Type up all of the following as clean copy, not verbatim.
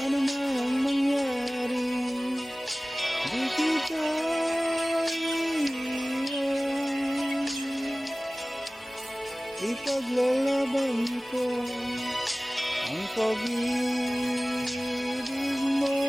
Ano man ang mangyari, di kita iiwan. Ipaglalaban ko ang pag-ibig mo.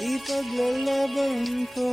Ipaglalaban ko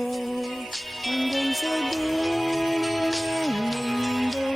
hanggang sa dulo ng mundo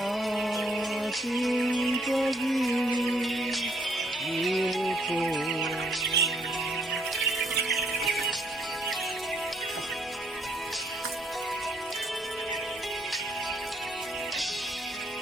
ang ating pag-ibig ko.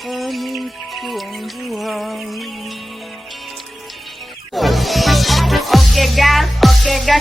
Gamit ko ang buhay. Oke gas,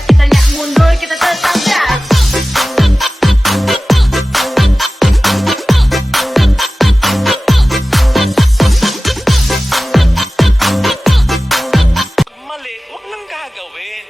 kita nyak mundur, kita tetap gas. Mali, huwag nang gagawin.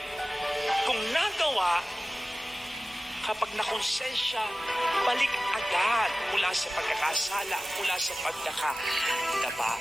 Kung nagawa, kapag nakonsensya, balik agad mula sa pagkakasala, mula sa pagkakadapa.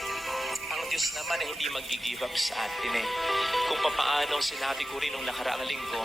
Ang Diyos naman ay hindi mag-give up sa atin eh. Kung papaano, sinabi ko rin nung nakaraang linggo,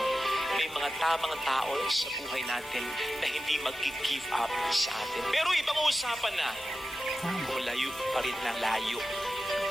may mga tamang tao sa buhay natin na hindi mag-give up sa atin. Pero ibang usapan na, kung layo pa rin ng layo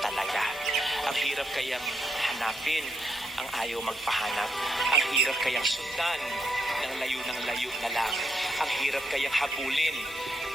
talaga. Ang hirap kayang hanapin ang ayaw magpahanap. Ang hirap kayang sundan ng layo na lang. Ang hirap kayang habulin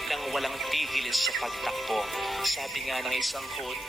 ng walang tigil sa pagtakbo. Sabi nga ng isang quote,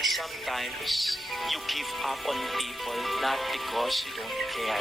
sometimes you give up on people not because you don't care,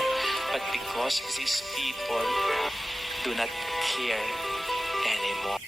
but because these people do not care anymore.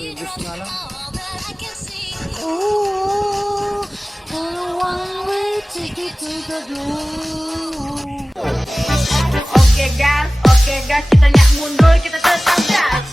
Previous na lang. Oh, on a one-way ticket to the blue. Oke gas, kita nyak mundur, kita tetap gas.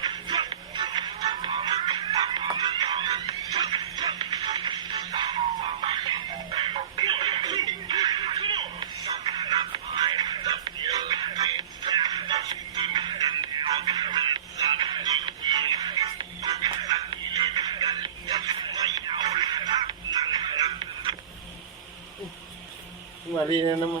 Mali na naman.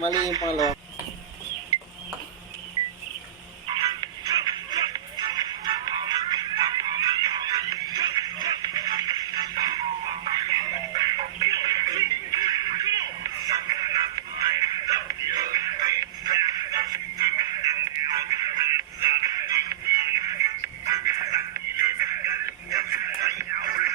Mali yung pangalawa.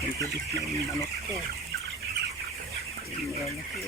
Ang tulis na yung manok ko. Yung manok ko.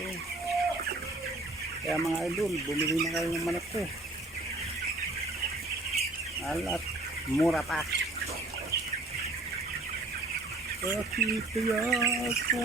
Kaya mga idol, bumili na kayo ng manok ko. Alat, mura pa. Pakita ako.